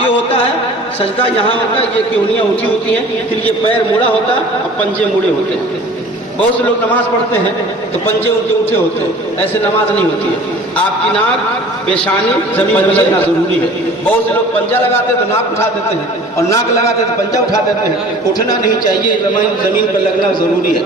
یہ ہوتا ہے سجدہ یہاں ہوتا ہے، یہ کیونیاں اونچی ہوتی ہیں، پھر یہ پیر موڑا ہوتا ہے اور پنجے موڑے ہوتے ہیں۔ بہت سے لوگ نماز پڑھتے ہیں تو پنجے ان کے اونچے ہوتے ہیں، ایسے نماز نہیں ہوتی ہے۔ آپ کی ناک پیشانی زمین پر لگنا ضروری ہے۔ بہت سے لوگ پنجہ لگاتے ہیں تو ناک اٹھا دیتے ہیں، اور ناک لگاتے ہیں تو پنجہ اٹھا دیتے ہیں۔ اٹھنا نہیں چاہیے، زمین پر لگنا ضروری ہے۔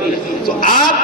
تو آپ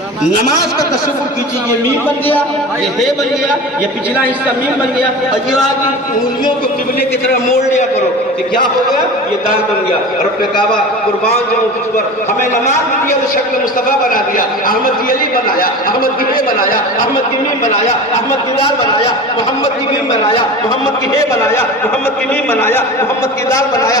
نماز کا تصور کیجیے، یہ میم بن گیا، یہ ہے بن گیا، یہ پچھلا حصہ میم بن گیا، اور یہ آگے انگلیوں کو قبلے کی طرح موڑ لیا کرو کہ کیا ہو گیا، یہ دال بن گیا۔ رب کعبہ قربان جاؤں تجھ پر، ہمیں نماز بھی دیا تو شکل مصطفیٰ بنا دیا، احمد کی علی بنایا، احمد کی ہے بنایا، احمد کی میم بنایا، احمد کی دال بنایا، محمد کی میم بنایا، محمد کی ہے بنایا، محمد کی میم بنایا، محمد کی دال بنایا۔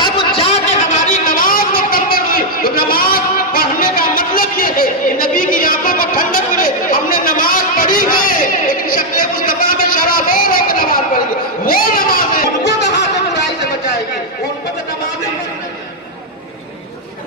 تب جا کے ہماری نماز مکمل ہوئی۔ تو نماز پڑھنے کا مطلب یہ ہے کہ نبی کی آنکھوں کو ٹھنڈک ملے۔ ہم نے نماز پڑھی ہے لیکن شکل مصطفیٰ میں شرابور ہو کے نماز پڑھی ہے، وہ نماز ہے، ان کو کہاں سے برائی سے بچائے گی؟ ان کو تو نماز ہے۔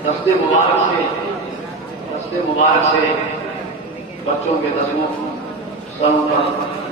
دستے مبارک سے بچوں کے دسموں سروں پر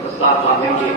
دستار باندھیں گے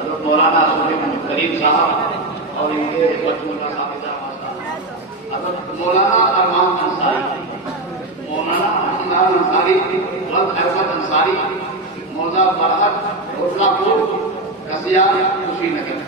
حضرت مولانا سلیم کریم صاحب اور ان کے بچوں کا سابقہ حضرت مولانا ارمان انصاری، مولانا احمد انصاری، ولد احمد انصاری، موزہ فرحت روٹلا پور کسیا خوشی نگر،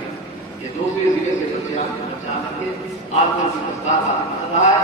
یہ دوسرے ضلع سے بچے جا کر کے عالمہ کی دستار باندھ رہا ہے۔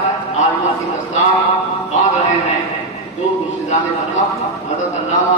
عالمہ کی دستار باندھ رہے ہیں دو دوسرے مطلب حضرت علامہ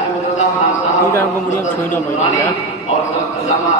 احمد رضا خان صاحب اور حضرت علامہ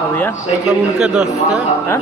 مطلب ان کے دوست ہے،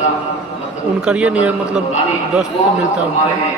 ان کا یہ نہیں ہے، مطلب دوست سے ملتا ہے۔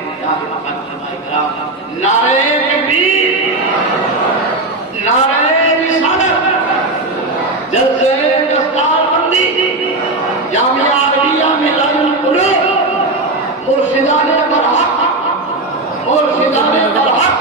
نعرہ تکبیر، نعرہ رسالت، جلسے دستار بندی جامعہ عربیہ میں القلوب، مرشدان برحق، مرشدان برحق،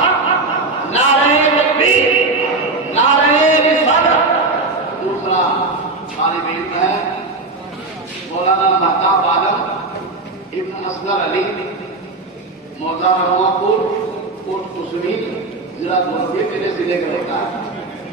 نعرہ تکبیر، نعرہ رسالت۔ دوسرا طالب علم ہے مولانا مہتاب عالم ابن اصغر علی، موزہ رواپور، کوٹ کسمی، ضلع دھوبی، میرے ضلع کا ہوتا ہے۔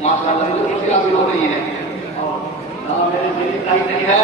ماشاء اللہ مجھے خوشی حاصل ہو رہی ہے، اور میرے ضلع کا ہی نہیں ہے،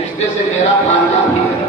رشتے سے میرا بھانجا بھی ہے،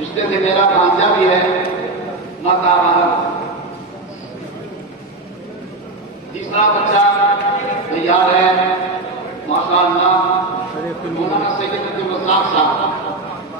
رشتے سے میرا بھانجا بھی ہے مہتاب عالم۔ تیسرا بچہ تیار ہے ماشاء اللہ، مولانا سید عبدالرزاق صاحب،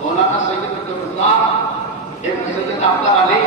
مولانا سید عبدالرزاق ابن سید اختر علی،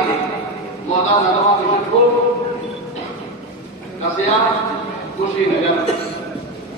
مولانا ندوہ بشرپور کسیا خوشی نگر۔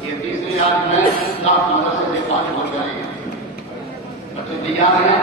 یہ تیسرے آج میں دس مدرسے سے فارغ ہو جائیں گے، بچے تیار ہیں۔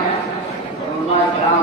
اور علماء کرام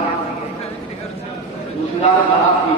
دوسرا برات کی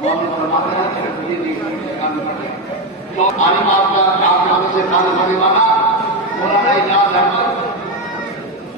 بہت فرماتے ہیں کہ عالم آپ کا سے فارغ ہونے والا مولانا اعجاز احمد،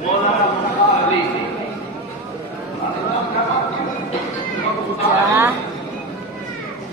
مولانا مختار علی،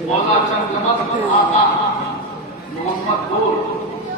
مولانا چند آقا، محمد پور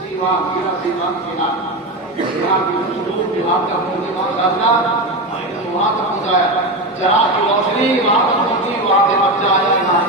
سیوان، میرا سیوان یہاں کی مشہور جہاں کا ہونے والا وہاں تک پہنچایا، جہاں کی روشنی وہاں تک پہنچی، وہاں سے بچہ آیا یہاں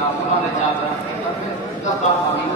ہمارے چاہتا ہے 10 بار کمی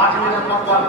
8 منٹ پر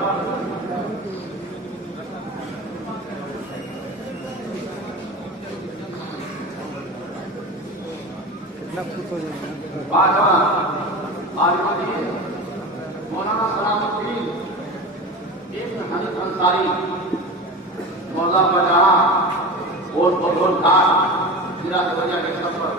مولانا سلامت الدین ابن حنیف انصاری، موزہ بجارا اور بغل گھاٹ، ضلع دیوریا کے سفر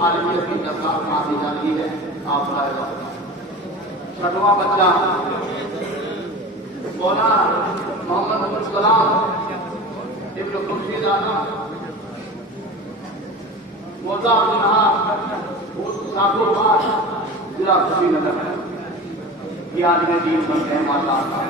عالمیت کی دستار باندھی جا رہی ہے۔ آپ لائے گا چھٹواں بچہ مولانا محمد عبدالسلام ابن خورشید اعظم، موزہ ساکور باغ، ضلع خوشی نگر ہے۔ یہ آج میں دین بنتے ہیں ماشاء اللہ۔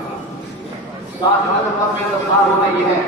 7 نمبر میں دستار ہو رہی ہے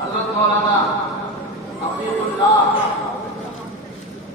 حضرت مولانا عفیف اللہ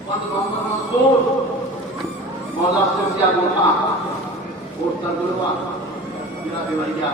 ولد محمد منصور، موزہ سرسیہ گوٹھا اور تندروا، ضلع دیوریا۔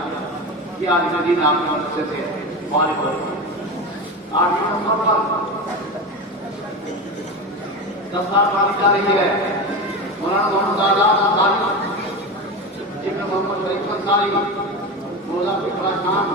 یہ آج میں دین آپ کے مدرسے سے فارغ ہو رہی ہے۔ 8 نمبر پر دستار باندھی جا رہی ہے مولانا محمد انصاری ابن محمد شریف انصاری، مولا پکڑا خان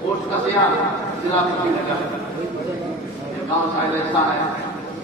کوٹ کسیا ضلع کشی نگر. یہ گاؤں شاید ایسا ہے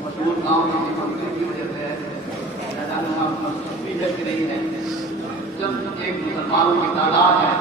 مشہور گاؤں کی وجہ سے ہے نہیں ہے. جب ایک مسلمانوں کی تعداد ہے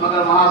مگر وہاں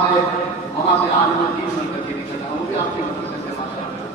سے عالم دین بن کر کے نکلنا وہ بھی آپ کی مدد سے ماشاء اللہ.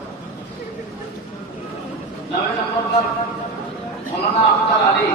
9 نمبر پر مولانا اختر علی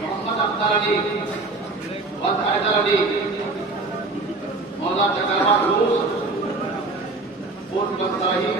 محمد اختر علی وقت حیدر علی مولا چکروا روس کوٹ بختراہی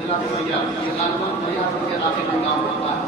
ضلع بھیا. یہ غالباً بھیا کے علاقے میں کام ہوتا ہے.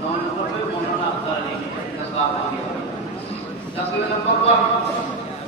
9 نمبر پہ مولانا اختر علی 10 لاکھ ہو گیا. 10ویں نمبر پر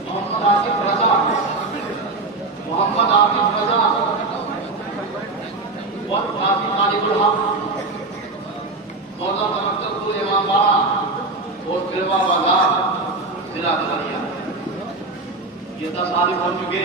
محمد عاطف رضا وقت قاضی طالب الحق موضوع تمکن امام باڑہ اور گروا بازار ضلع بلیا. یہ 10 عالم ہو چکے.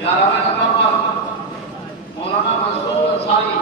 11ویں نمبر پر مولانا مسعود انصاری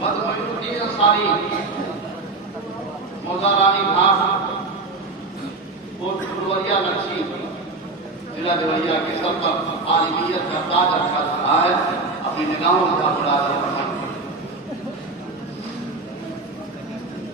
وقت معین الدین انصاری موضوع رانی گھاٹ کوٹ پھلوریا نقشی ضلع دیویا کے سب پر عالمیت کا تاج رکھا رہا ہے. اپنی نگاہوں کا بڑا رہا.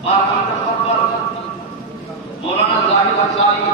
12 نمبر پر مولانا ظاہر انصاری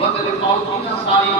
وقت الدین انصاری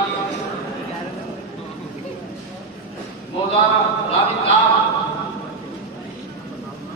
موضوع رانی گھاٹ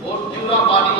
اور چورا پانی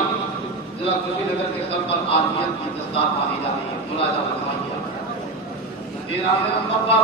ضلع کشی نگر کے سر پر عالمیت کی دستار مانی جا رہی ہے. ملاحظہ فرمائیے. 13ویں نمبر پر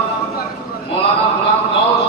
مولانا غلام غوث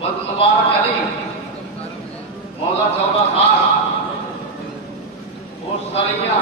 وقت مبارک علی موضوع چودہ خاص اور سریا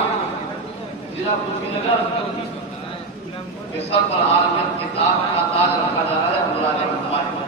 ضلع کشی نگر کے سر پر عالمیت کی تاج رکھا جا رہا ہے. ملاحظہ فرمائیے.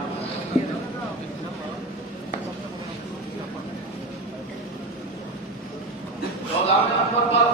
14ویں نمبر پر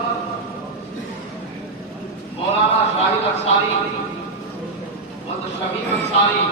مولانا شاہد انصاری وقت شمیم انصاری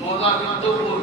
موضوع بندو پور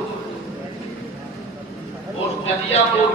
اور جدیا پور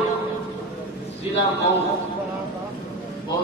ضلع مئو.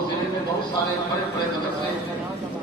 ضلع میں بہت سارے بڑے مدرسے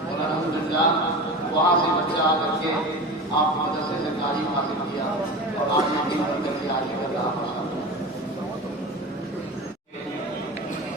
اور الحمدللہ وہاں سے بچہ آ کر کے آپ مدرسے سے تعلیم حاصل کیا اور آج دین بن کر کے آگے کر رہا.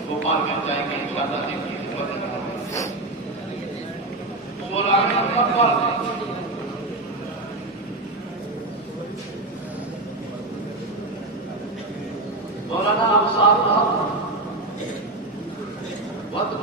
گوپال میں جائیں گے انشاءاللہ. دیکھیے 16ویں نمبر پر مولانا افسار وقت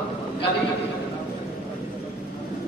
گلی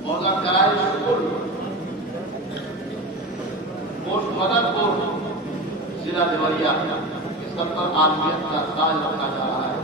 موضوع کرائے اسکول پوسٹ مدد پور ضلع دیوریا کے سب پر عالمیت کا تاج رکھا جا رہا ہے.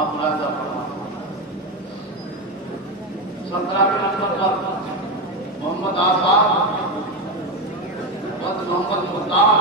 آپ ملاحظہ فرمائیں. 17ویں نمبر پر محمد آزاد وقت محمد مختار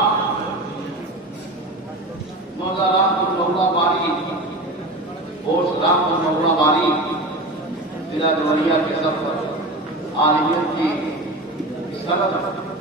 موضوع رامپور مہوڑا باری اور رامپور مہوڑا باری ضلع دیوریا کے سب پر عالمیت کی سرد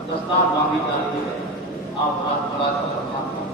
دستار باندھی جا رہی ہے. آپ ملاحظہ فرمائیں.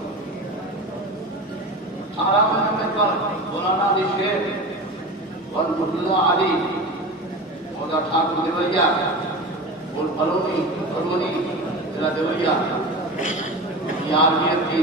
18ویں نمبر پر مولانا علی شیخ اور مطلع علی موضوع ٹھاکر دیوریا اور پلونی ضلع دیوریا کی عالمیت کی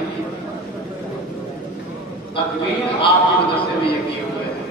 تکمیل آپ کی مدرسے میں یہ کیے ہوئے ہیں.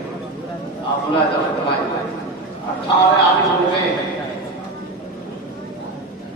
آپ ملاحظہ فرمائیں. 18 عالم ہو گئے.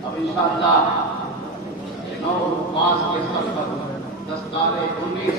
اب انشاءاللہ 9 5 کے سر پر دستارے 19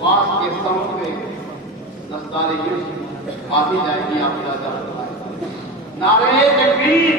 5 کے سمت میں دستارے باندھی جائے گی. آپ ملاحظہ فرمائیں. نعرہ تکبیر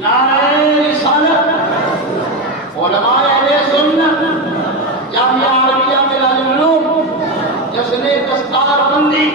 نعرہ رسالت علماء اہل سنت جامعہ عربیہ میں العلوم جشن دستار بندی.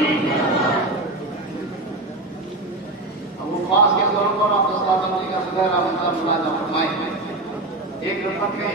اب وہ خاص کے طور پر آپ دستار بندی کا صدر ملاحظہ فرمائیں. 1 نمبر پہ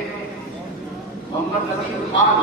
محمد نذیر خان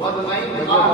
وزمین خان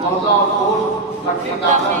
موضوع پور پٹی داخل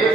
1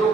2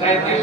37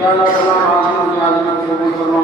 یا اللہ تمام حاضرین کی حاضری کو قبول فرما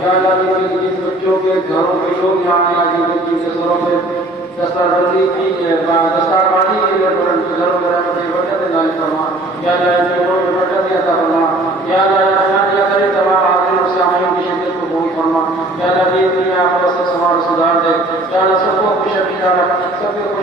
یا اللہ جن بچوں کے گھروں کے لوگ یہاں آئے جن کے گھروں پہ دستارداری کی دستارداری کے لیے گھروں میں رحمت برکت نازل فرما یا اللہ ان کے گھروں میں برکت عطا فرما یا اللہ رحمت یا کرے تمام حاضرین اور سامعین کی شدت کو قبول فرما یا اللہ یہ دنیا آخرت سے سوار سدھار دے یا اللہ سب کو خوش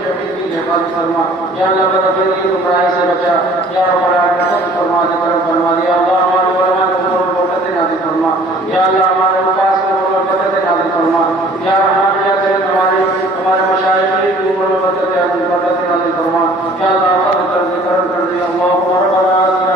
حفیظ کی حفاظت فرما یا اللہ بدفیری گمراہی سے بچا یا رب العالمین فرما دے کرم فرما دے یا اللہ ہمارے علماء کو نور و برکت نازل فرما یا اللہ ہمارے مقاصد کو نور و برکت نازل فرما یا رحمان یا کریم ہمارے مشائخ کو نور و برکت نازل فرما یا اللہ فضل کر دے کرم کر دے اللہم ربنا آتنا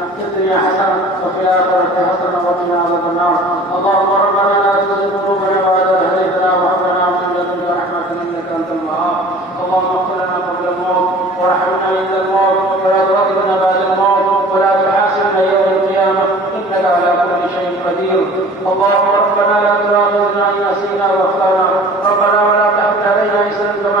فی الدنیا حسنة وفي الآخرة حسنة وقنا عذاب النار اللهم ربنا لا تزغ قلوبنا بعد إذ هديتنا وهب لنا من لدنك رحمة إنك أنت الوهاب اللهم اغفر لنا قبل الموت وارحمنا عند الموت ولا تؤاخذنا بعد الموت ولا تحاسبنا يوم القيامة إنك على كل شيء قدير اللهم ربنا لا تؤاخذنا إن نسينا وأخطأنا ربنا ولا تحمل علينا إصرا كما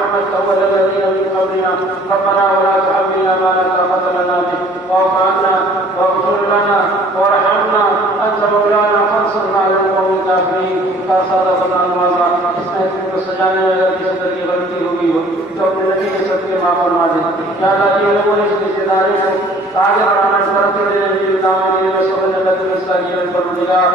حملته على الذين من قبلنا ربنا ولا تحملنا ما لا طاقة لنا به واعف عنا واغفر لنا وارحمنا أنت مولانا فانصرنا على القوم الكافرين صدق الله العظيم اس محفل کو سجانے والے کی صدر کی غلطی ہوئی ہو تو اپنے نبی کے صدقے معاف فرما دے یا اللہ جن لوگوں نے اس رشتے داری کو آگے بڑھانا شروع کر دے نبی داموں کے لیے سب نے قدم اس کا یہ پروردگار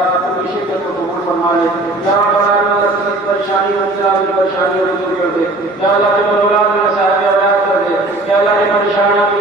ان کی شرکت کو قبول فرما لے یا رب العالمین کی پریشانی اور کی پریشانی کو دور کر دے یا اللہ کے اولاد میں صاحب اولاد کر دے یا اللہ کی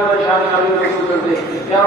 پریشانی کو دور کر دے یا